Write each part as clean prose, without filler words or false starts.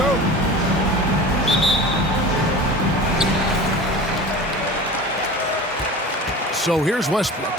Chicago. So here's Westbrook.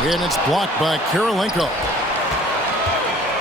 And it's blocked by Kirilenko.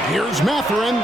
Here's Mathurin.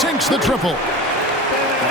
Sinks the triple.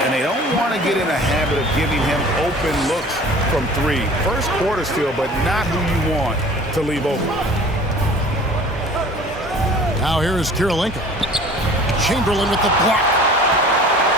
And they don't want to get in a habit of giving him open looks from three. First quarter still, but not who you want to leave open. Now here is Kirilenko. Chamberlain with the block.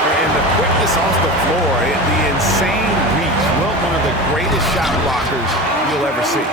And the quickness off the floor, the insane reach. Well, one of the greatest shot blockers you'll ever see.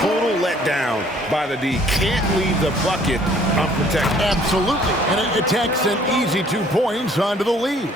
Total letdown by the D. Can't leave the bucket unprotected. Absolutely. And it takes an easy 2 points onto the lead.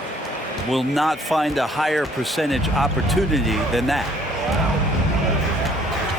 Will not find a higher percentage opportunity than that.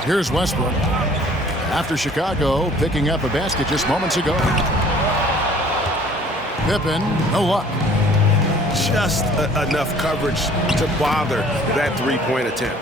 Here's Westbrook. After Chicago picking up a basket just moments ago. Pippen, no luck. Just enough coverage to bother that three-point attempt.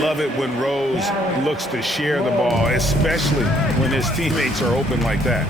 Love it when Rose looks to share the ball, especially when his teammates are open like that.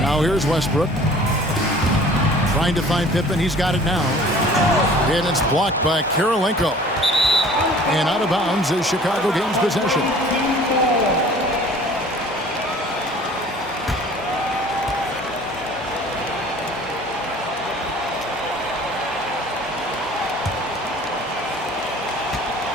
Now here's Westbrook. Trying to find Pippen. He's got it now. And it's blocked by Kirilenko. And out of bounds is Chicago gains possession.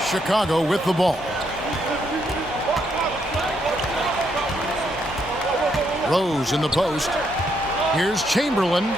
Chicago with the ball. Rose in the post. Here's Chamberlain.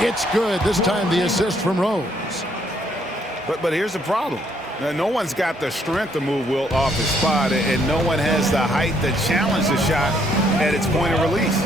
It's good. This time the assist from Rose. But here's the problem. Now, no one's got the strength to move Wilt off his spot, and no one has the height to challenge the shot at its point of release.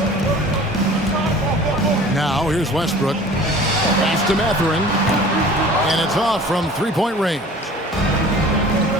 Now here's Westbrook. Pass to Mathurin. And it's off from three-point range.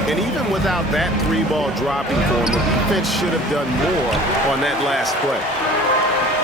And even without that three-ball dropping for him, the defense should have done more on that last play.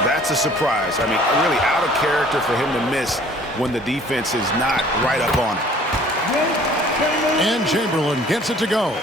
That's a surprise. I mean, really out of character for him to miss when the defense is not right up on it. And Chamberlain gets it to go.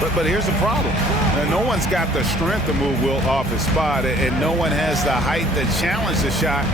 But here's the problem. Now, no one's got the strength to move Wilt off his spot, and no one has the height to challenge the shot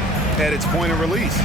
at its point of release.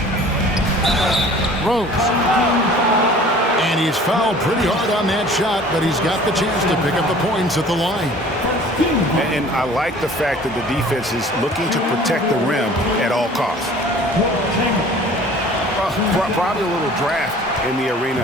Rose. And he's fouled pretty hard on that shot, but he's got the chance to pick up the points at the line. And I like the fact that the defense is looking to protect the rim at all costs. Probably a little draft in the arena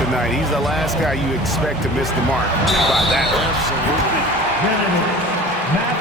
tonight. He's the last guy you expect to miss the mark by that.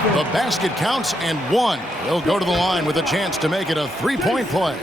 Absolutely. The basket counts and one. He'll go to the line with a chance to make it a three-point play.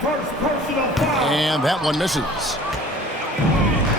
And that one misses.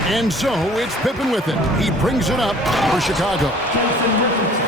And so it's Pippen with it. He brings it up for Chicago.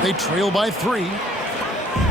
They trail by 3.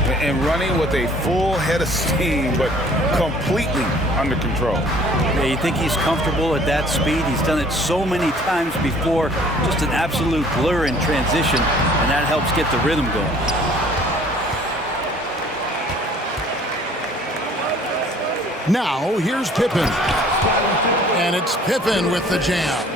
And running with a full head of steam, but completely under control. Yeah, you think he's comfortable at that speed? He's done it so many times before. Just an absolute blur in transition, and that helps get the rhythm going. Now here's Pippen. And it's Pippen with the jam.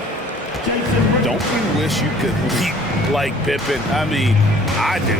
Don't you wish you could leap like Pippen? I mean, I do.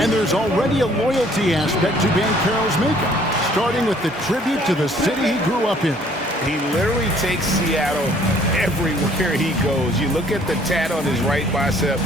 And there's already a loyalty aspect to Banchero's makeup, starting with the tribute to the city he grew up in. He literally takes Seattle everywhere he goes. You look at the tat on his right bicep.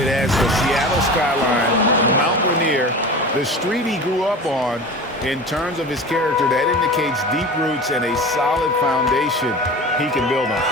It has the Seattle skyline, Mount Rainier, the street he grew up on. In terms of his character, that indicates deep roots and a solid foundation he can build on.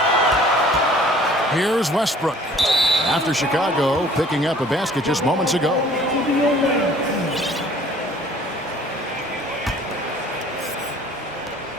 Here's Westbrook. After Chicago picking up a basket just moments ago.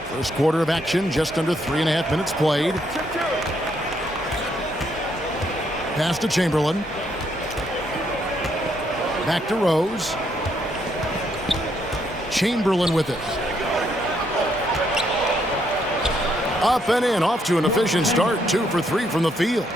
First quarter of action, just under 3.5 minutes played. Pass to Chamberlain. Back to Rose. Chamberlain with it. Up and in, off to an efficient start. 2 for 3 from the field.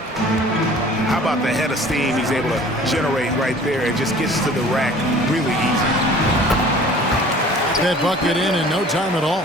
How about the head of steam he's able to generate right there? It just gets to the rack really easy. That bucket in no time at all.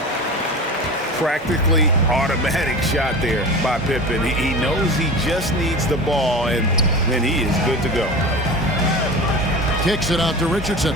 Practically automatic shot there by Pippen. He knows he just needs the ball, and then he is good to go. Kicks it out to Richardson.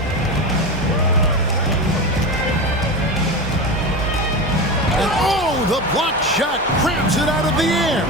And oh, the block shot grabs it out of the air.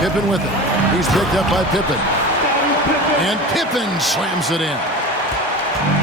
Pippen with it. He's picked up by Pippen. And Pippen slams it in.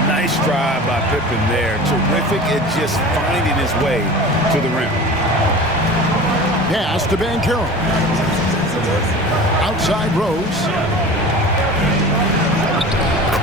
Nice drive by Pippen there. Terrific at just finding his way to the rim. Pass to Banchero. Outside Rose.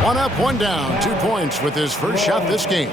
One up, one down. 2 points with his first shot this game.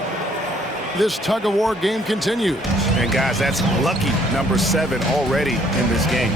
This tug-of-war game continues. And guys, that's lucky number 7 already in this game.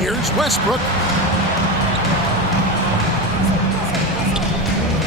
Here's Westbrook.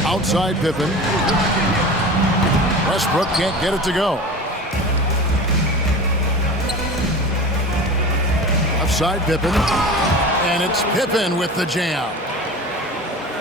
Outside Pippen. Westbrook can't get it to go. Offside Pippen. And it's Pippen with the jam.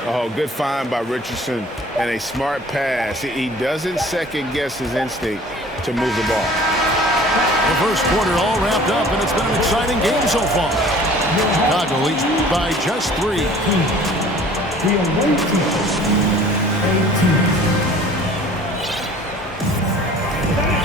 Oh, good find by Richardson and a smart pass. He doesn't second-guess his instinct to move the ball. The first quarter all wrapped up, and it's been an exciting game so far. Chicago leads by just 3.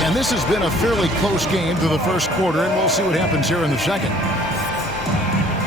And this has been a fairly close game to the first quarter, and we'll see what happens here in the second.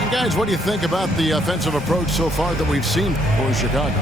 And guys, what do you think about the offensive approach so far that we've seen for Chicago?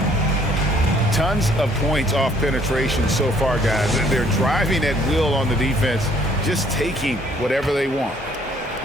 Tons of points off penetration so far, guys. They're driving at will on the defense, just taking whatever they want.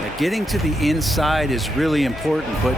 Now, getting to the inside is really important, but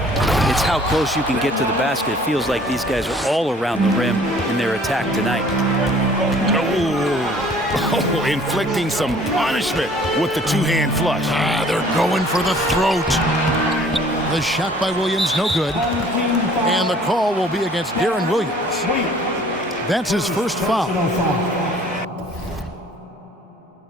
it's how close you can get to the basket. It feels like these guys are all around the rim in their attack tonight. Oh, inflicting some punishment with the two-hand flush. They're going for the throat. The shot by Williams, no good. And the call will be against Deron Williams. That's his first foul.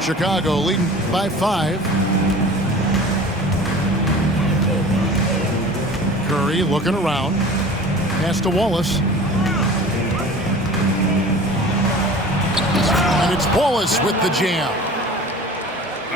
Chicago leading by 5. Curry looking around. Pass to Wallace. And it's Wallace with the jam.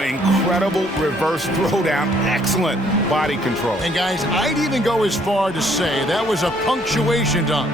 Incredible reverse throwdown. Excellent body control. And guys, I'd even go as far to say that was a punctuation dunk.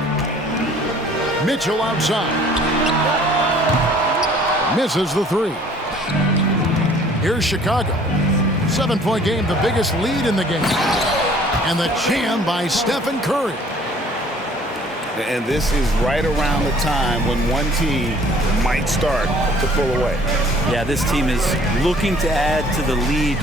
Mitchell outside. Misses the 3. Here's Chicago. 7-point game, the biggest lead in the game. And the jam by Stephen Curry. And this is right around the time when one team might start to pull away. Yeah, this team is looking to add to the lead,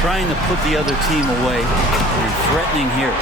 trying to put the other team away, and threatening here.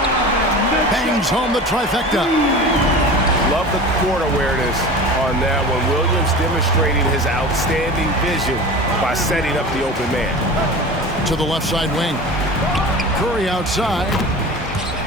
Bangs home the trifecta. Love the court awareness on that one. Williams demonstrating his outstanding vision by setting up the open man. To the left side wing. Curry outside.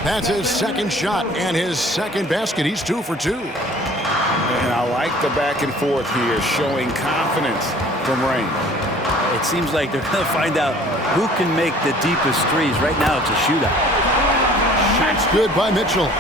That's his second shot and his second basket. He's 2 for 2. And I like the back and forth here, showing confidence from Rain. It seems like they're going to find out who can make the deepest threes. Right now, it's a shootout. Shot's good by Mitchell.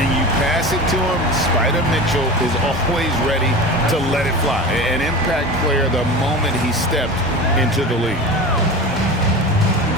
And you pass it to him. Spider Mitchell is always ready to let it fly. An impact player the moment he stepped into the league.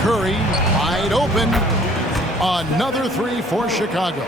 Curry wide open. Another 3 for Chicago.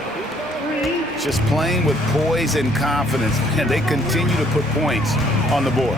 Just playing with poise and confidence, and they continue to put points on the board.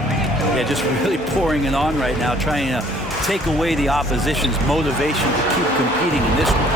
Yeah, just really pouring it on right now, trying to take away the opposition's motivation to keep competing in this one.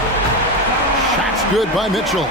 Shot's good by Mitchell.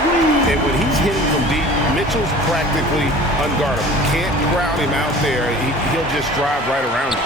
And when he's hitting from deep, Mitchell's practically unguardable. Can't crowd him out there. He'll just drive right around him.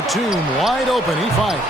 Batum wide open. He fights.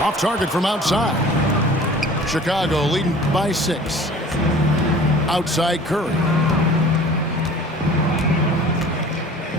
Off target from outside. Chicago leading by 6. Outside Curry.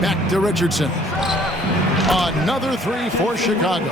Back to Richardson. Another three for Chicago.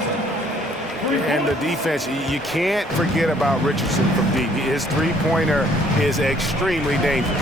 And the defense, you can't forget about Richardson from deep. His three-pointer is extremely dangerous.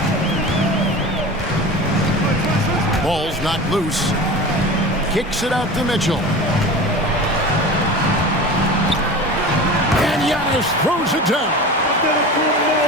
Ball's knocked loose. Kicks it out to Mitchell. And Giannis throws it down.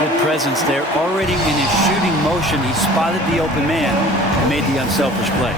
Good presence there. Already in his shooting motion, he spotted the open man and made the unselfish play.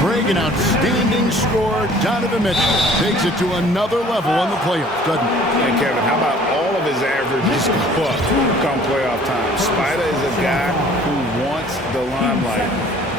Greg, an outstanding scorer. Donovan Mitchell takes it to another level on the playoff, doesn't he? And Kevin, how about all of his averages go up come playoff time? Spider is a guy who wants the limelight,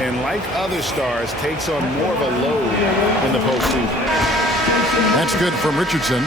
and like other stars, takes on more of a load in the postseason. That's good from Richardson.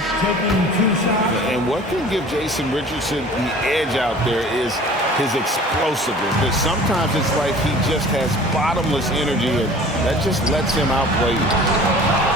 And what can give Jason Richardson the edge out there is his explosiveness. But sometimes it's like he just has bottomless energy, and that just lets him outplay you.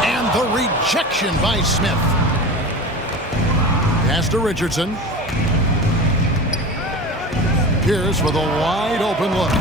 And the rejection by Smith. Pass to Richardson. Pierce with a wide open look.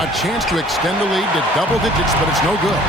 A chance to extend the lead to double digits, but it's no good.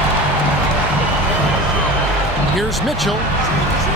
Here's Mitchell,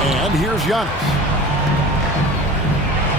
and here's Giannis.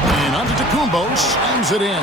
And Antetokounmpo slams it in.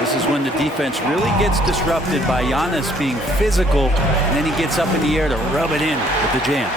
This is when the defense really gets disrupted by Giannis being physical, and then he gets up in the air to rub it in with the jam.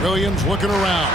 Williams looking around,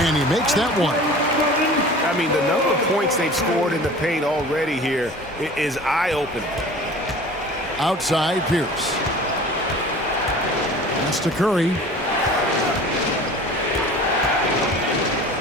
and he makes that one. I mean, the number of points they've scored in the paint already here is eye-opening. Outside, Pierce. Pass to Curry.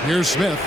Here's Smith.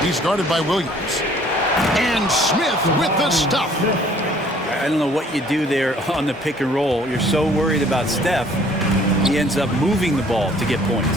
He's guarded by Williams. And Smith with the stuff. I don't know what you do there on the pick and roll. You're so worried about Steph, he ends up moving the ball to get points.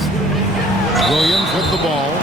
Williams with the ball.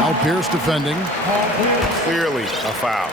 Out Pierce defending. Clearly a foul.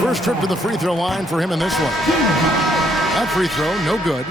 First trip to the free throw line for him in this one. That free throw, no good.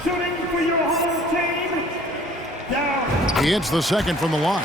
Shooting for your home team. Down. He hits the second from the line.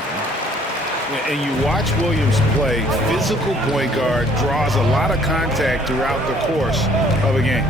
And you watch Williams play, physical point guard, draws a lot of contact throughout the course of a game.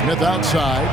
Smith outside.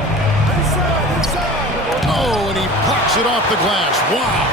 Oh, and he pucks it off the glass. Wow.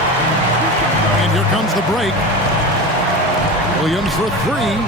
And here comes the break. Williams for three.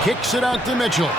Kicks it out to Mitchell.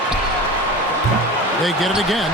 They get it again.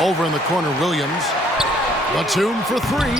Over in the corner, Williams. Batum for three.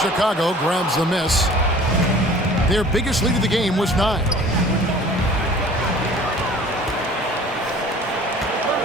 Chicago grabs the miss. Their biggest lead of the game was 9.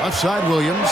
Left side, Williams.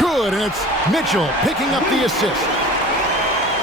Good, and it's Mitchell picking up the assist.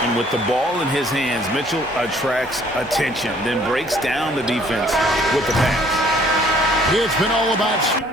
And with the ball in his hands, Mitchell attracts attention, then breaks down the defense with the pass. It's been all about...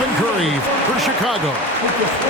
Stephen Curry for Chicago.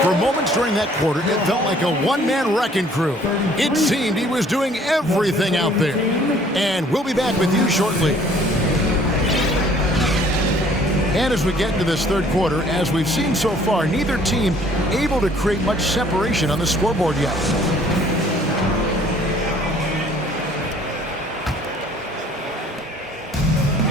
For moments during that quarter, it felt like a one-man wrecking crew. It seemed he was doing everything out there. And we'll be back with you shortly. And as we get into this third quarter, as we've seen so far, neither team able to create much separation on the scoreboard yet.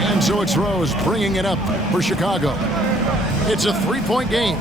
And so it's Rose bringing it up for Chicago. It's a three-point game.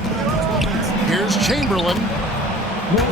Here's Chamberlain.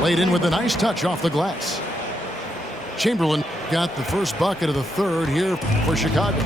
Laid in with a nice touch off the glass. Chamberlain got the first bucket of the third here for Chicago.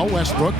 Now Westbrook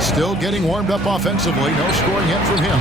still getting warmed up offensively. No scoring hit from him.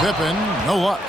Pippen, no luck.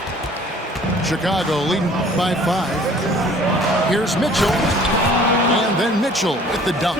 Chicago leading by 5. Here's Mitchell. And then Mitchell with the dunk.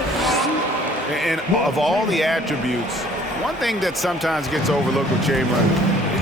And of all the attributes, one thing that sometimes gets overlooked with Chamberlain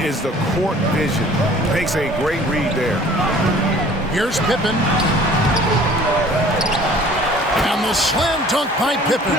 is the court vision. Makes a great read there. Here's Pippen. And the slam dunk by Pippen.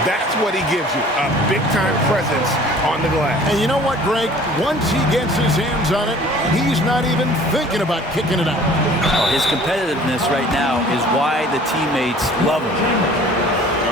That's what he gives you, a big-time presence on the glass. And you know what, Greg? Once he gets his hands on it, he's not even thinking about kicking it out. Oh, his competitiveness right now is why the teammates love him.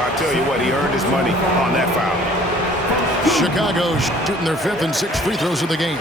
I'll tell you what, he earned his money on that foul. Chicago shooting their 5th and 6th free throws of the game.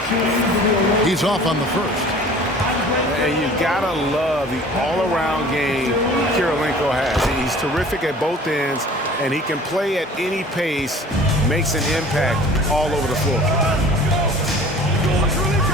He's off on the first. And you gotta love the all-around game Kirilenko has. He's terrific at both ends, and he can play at any pace, makes an impact all over the floor.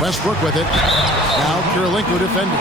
Westbrook with it. Now Kirilenko defending.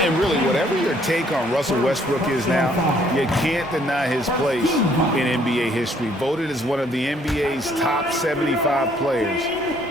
And really, whatever your take on Russell Westbrook is now, you can't deny his place in NBA history. Voted as one of the NBA's top 75 players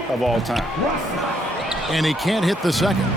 of all time. And he can't hit the second.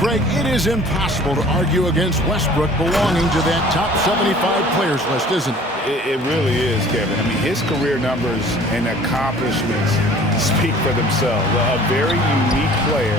Greg, it is impossible to argue against Westbrook belonging to that top 75 players list, isn't it? It really is, Kevin. I mean, his career numbers and accomplishments speak for themselves. A very unique player,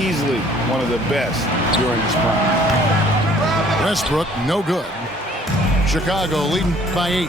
easily one of the best during his prime. Westbrook, no good. Chicago leading by 8.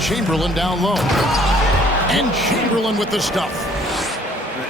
Chamberlain down low. And Chamberlain with the stuff.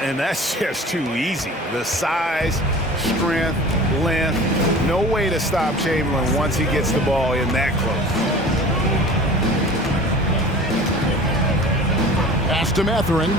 And that's just too easy. The size, strength, length, no way to stop Chamberlain once he gets the ball in that close. Pass to Mathurin.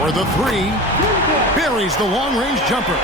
For the 3. Buries the long-range jumper.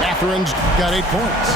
Mathurin's got 8 points.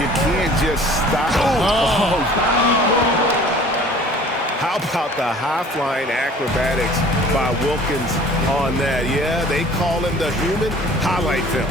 You can't just stop. Oh. How about the high-flying acrobatics by Wilkins on that? Yeah, they call him the human highlight film.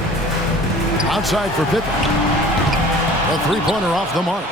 Outside for Pippen. A 3-pointer off the mark.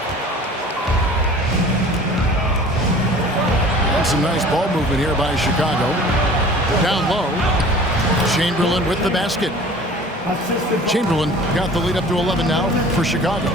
And some nice ball movement here by Chicago. Down low. Chamberlain with the basket. Chamberlain got the lead up to 11 now for Chicago.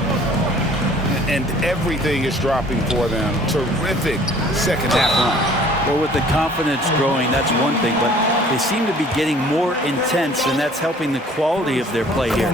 And everything is dropping for them. Terrific second half run. Well, with the confidence growing, that's one thing, but they seem to be getting more intense, and that's helping the quality of their play here.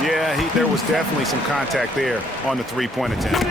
Yeah, there was definitely some contact there on the three-point attempt.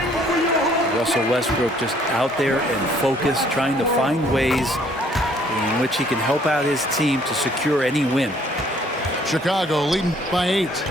Russell Westbrook just out there and focused, trying to find ways in which he can help out his team to secure any win. Chicago leading by 8.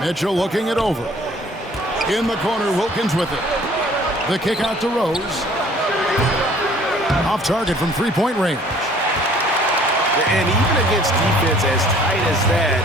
Mitchell looking it over. In the corner, Wilkins with it. The kick out to Rose. Off target from 3-point range. And even against defense as tight as that,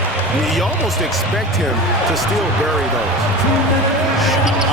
you almost expect him to still bury those.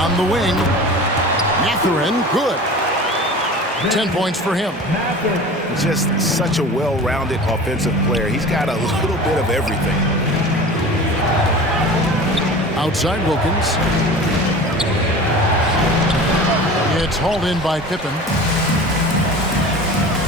On the wing. Mathurin, good. 10 points for him. Just such a well-rounded offensive player. He's got a little bit of everything. Outside Wilkins. It's hauled in by Pippen.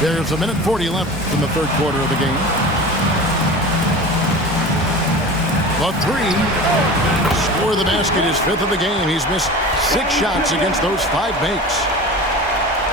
There's a minute 40 left in the third quarter of the game. The 3. Score the basket, his 5th of the game. He's missed 6 shots against those 5 makes.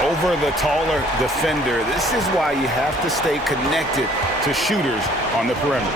Over the taller defender. This is why you have to stay connected to shooters on the perimeter.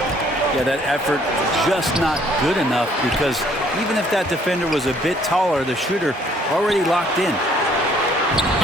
Yeah, that effort just not good enough, because even if that defender was a bit taller, the shooter already locked in.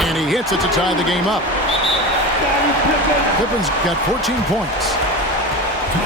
And he hits it to tie the game up. Pippen's got 14 points.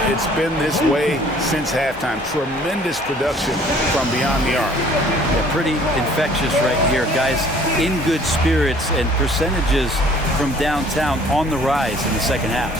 It's been this way since halftime. Tremendous production from beyond the arc. Yeah, pretty infectious right here. Guys in good spirits, and percentages from downtown on the rise in the second half.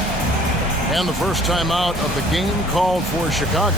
And the first time out of the game called for Chicago.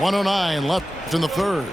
1:09 left in the third.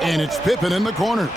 And it's Pippen in the corner.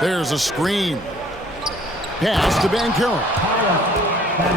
There's a screen. Pass to Banchero.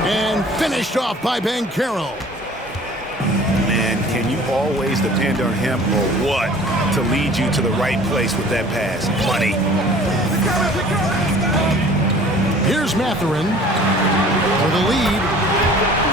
And finished off by Banchero. Man, can you always depend on him or what to lead you to the right place with that pass? Money. Here's Mathurin for the lead.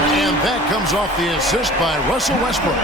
And that comes off the assist by Russell Westbrook.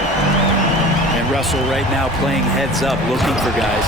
And Russell right now playing heads up, looking for guys.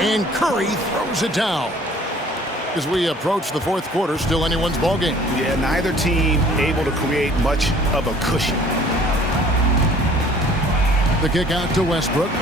And Curry throws it down. As we approach the fourth quarter, still anyone's ballgame. Yeah, neither team able to create much of a cushion. The kick out to Westbrook.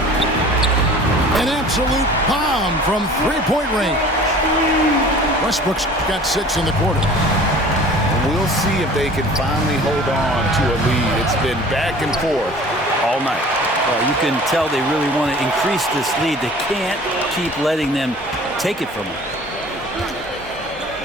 An absolute bomb from three-point range. Westbrook's got 6 in the quarter. And we'll see if they can finally hold on to a lead. It's been back and forth all night. You can tell they really want to increase this lead. They can't keep letting them take it from them.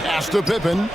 Pass to Pippen.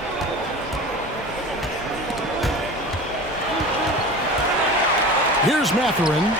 Here's Mathurin.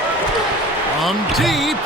From deep.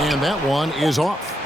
And that one is off.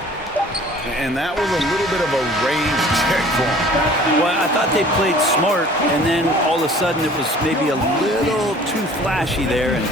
And that was a little bit of a range check for him. Well, I thought they played smart, and then all of a sudden it was maybe a little too flashy there, and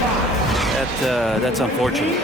that's unfortunate.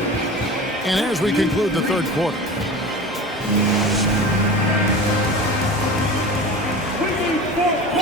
And as we conclude the third quarter,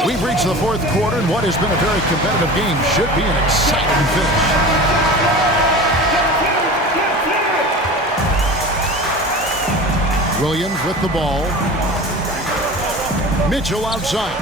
we've reached the fourth quarter, and what has been a very competitive game should be an exciting finish. Williams with the ball. Mitchell outside.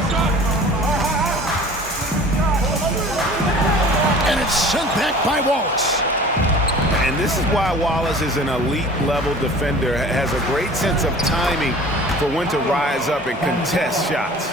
And it's sent back by Wallace. And this is why Wallace is an elite level defender, has a great sense of timing for when to rise up and contest shots.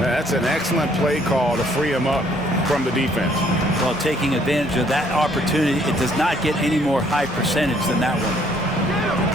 That's an excellent play call to free him up from the defense. Well, taking advantage of that opportunity, it does not get any more high percentage than that one.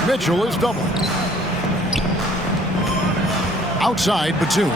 Mitchell is double. Outside, Batum.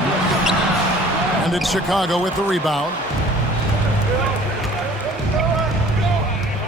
And it's Chicago with the rebound.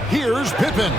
Here's Pippen.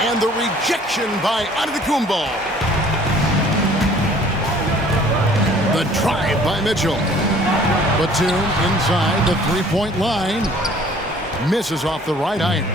And the rejection by Antetokounmpo. The drive by Mitchell. Batum inside the three-point line. Misses off the right iron.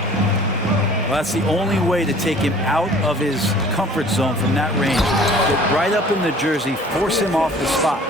Well, that's the only way to take him out of his comfort zone from that range. Get right up in the jersey, force him off the spot.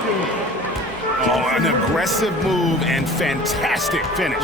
Oh, an aggressive move and fantastic finish.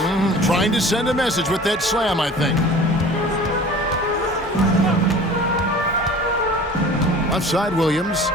Trying to send a message with that slam, I think. Left side, Williams.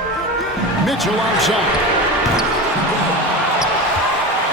Mitchell outside.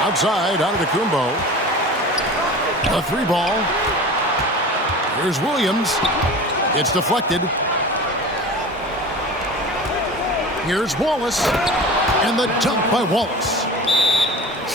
Outside, Antetokounmpo. A three ball. Here's Williams. It's deflected. Here's Wallace. And the dunk by Wallace.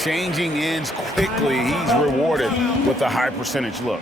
Changing ends quickly. He's rewarded with a high percentage look.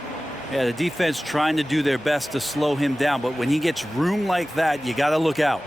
Yeah, the defense trying to do their best to slow him down, but when he gets room like that, you got to look out.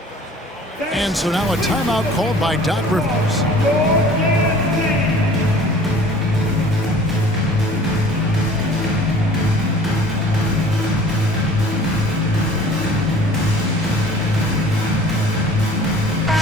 And so now a timeout called by Doc Rivers.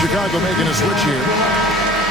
Chicago making a switch here.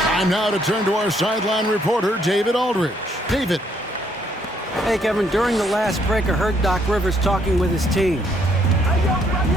Time now to turn to our sideline reporter, David Aldridge. David. Hey, Kevin, during the last break, I heard Doc Rivers talking with his team.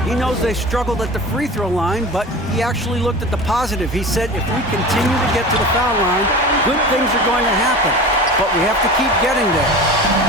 He knows they struggled at the free throw line, but he actually looked at the positive. He said, if we continue to get to the foul line, good things are going to happen. But we have to keep getting there.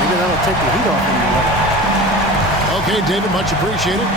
Maybe that'll take the heat off him a little. Okay, David, much appreciated.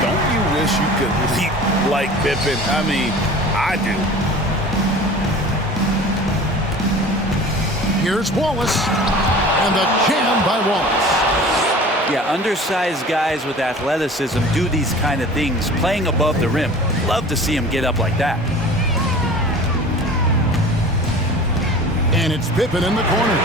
Don't you wish you could leap like Pippen? I mean, I do. Here's Wallace. And the jam by Wallace. Yeah, undersized guys with athleticism do these kind of things, playing above the rim. Love to see him get up like that. And it's Pippen in the corner.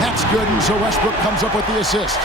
That's good, and so Westbrook comes up with the assist.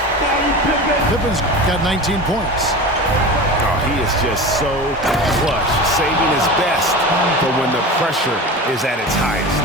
Pippen's got 19 points. Oh, he is just so clutch, saving his best for when the pressure is at its highest.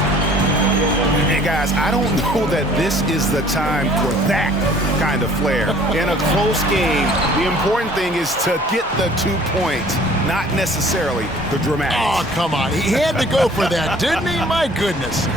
And guys, I don't know that this is the time for that kind of flair. In a close game, the important thing is to get the 2 points, not necessarily the dramatics. Oh, come on. He had to go for that, didn't he? My goodness.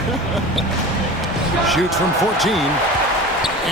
Shoots from 14.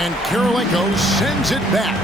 And Kirilenko sends it back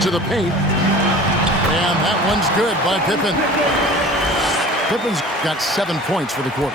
to the paint. And that one's good by Pippen. Pippen's got 7 points for the quarter.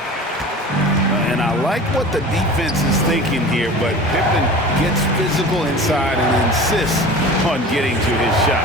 And I like what the defense is thinking here, but Pippen gets physical inside and insists on getting to his shot.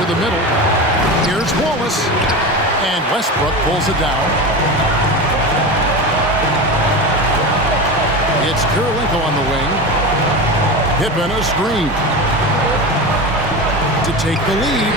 To the middle. Here's Wallace. And Westbrook pulls it down. It's Kirilenko on the wing. Pippen a screen. To take the lead.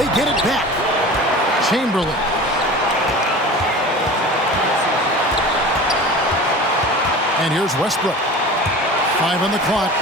They get it back. Chamberlain. And here's Westbrook. 5 on the clock.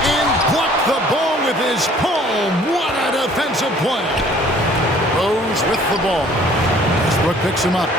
And blocked the ball with his palm. What a defensive play. Rose with the ball. Westbrook picks him up.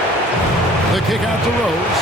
The kick out to Rose.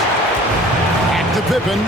Back to Pippen.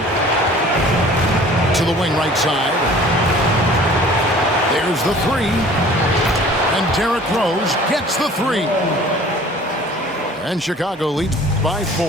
To the wing right side. There's the three. And Derrick Rose gets the three. And Chicago leads by 4.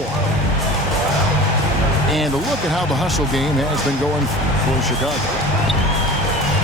And look at how the hustle game has been going for Chicago.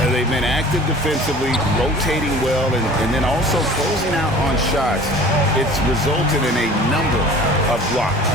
And they've been active defensively, rotating well, and then also closing out on shots. It's resulted in a number of blocks.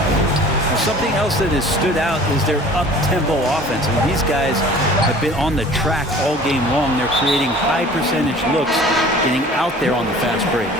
Now, something else that has stood out is their up-tempo offense. I mean, these guys have been on the track all game long. They're creating high-percentage looks, getting out there on the fast break.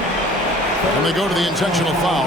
And they go to the intentional foul.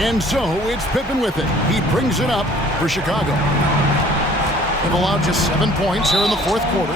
And so it's Pippen with it. He brings it up for Chicago. They've allowed just 7 points here in the fourth quarter.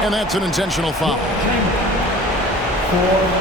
And that's an intentional foul. 4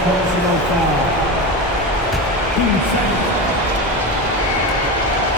personal foul. Team second.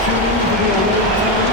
Shooting for the away team.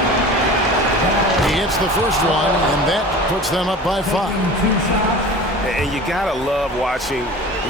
He hits the first one, and that puts them up by 5. 2 shots. And you gotta love watching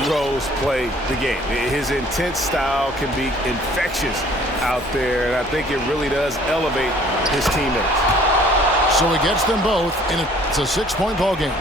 Rose play the game. His intense style can be infectious out there, and I think it really does elevate his teammates. So he gets them both, and it's a 6-point ball game.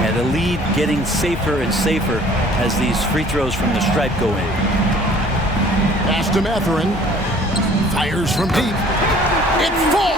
And the lead getting safer and safer as these free throws from the stripe go in. Pass to Mathurin. Fires from deep. It falls!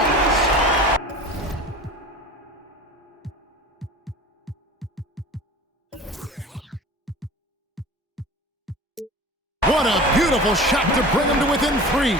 What a beautiful shot to bring him to within 3.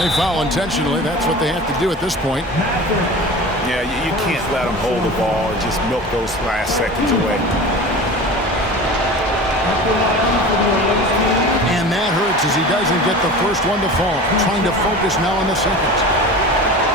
They foul intentionally. That's what they have to do at this point. Yeah, you can't let them hold the ball and just milk those last seconds away. And that hurts as he doesn't get the first one to fall. Trying to focus now on the second.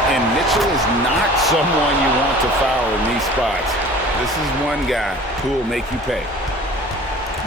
And Mitchell is not someone you want to foul in these spots. This is one guy who will make you pay.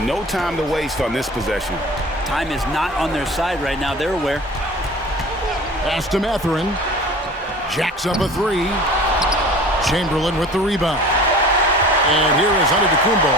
No time to waste on this possession. Time is not on their side right now. They're aware. Pass to Mathurin. Jacks up a 3. Chamberlain with the rebound. And here is Antetokounmpo.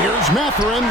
Here's Mathurin.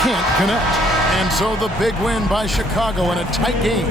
Can't connect. And so the big win by Chicago in a tight game.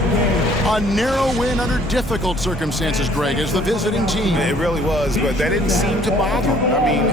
A narrow win under difficult circumstances, Greg, as the visiting team. It really was, but that didn't seem to bother him. I mean,